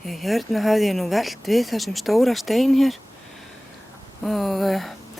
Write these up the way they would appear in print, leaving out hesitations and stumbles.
Hérna hafði ég nú velt við þessum stóra stein hér og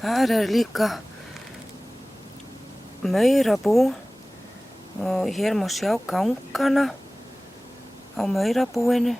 þar líka maurabú og hér má sjá gangana á maurabúinu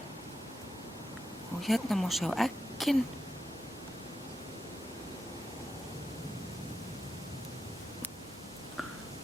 og hérna má sjá eggin.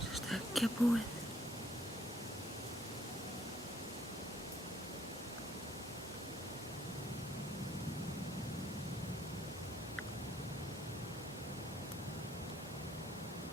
Sérst eggjabúið.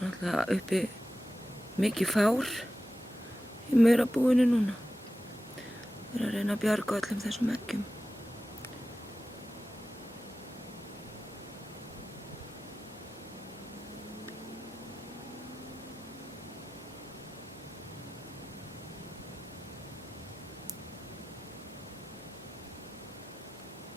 Alltaf uppi mikið fár í maurabúinu núna. Við erum að reyna að bjarga öllum þessum eggjum.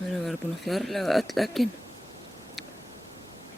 Við erum að vera búin að fjarlæga öll eggin.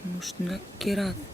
Nú snöggir að.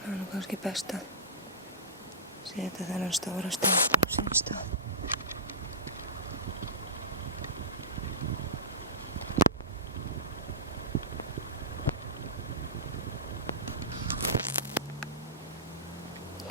Það nú kannski best að setja þennan stóra stein á sinn stað.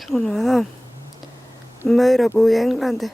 Svona var það. Maurabú í Englandi.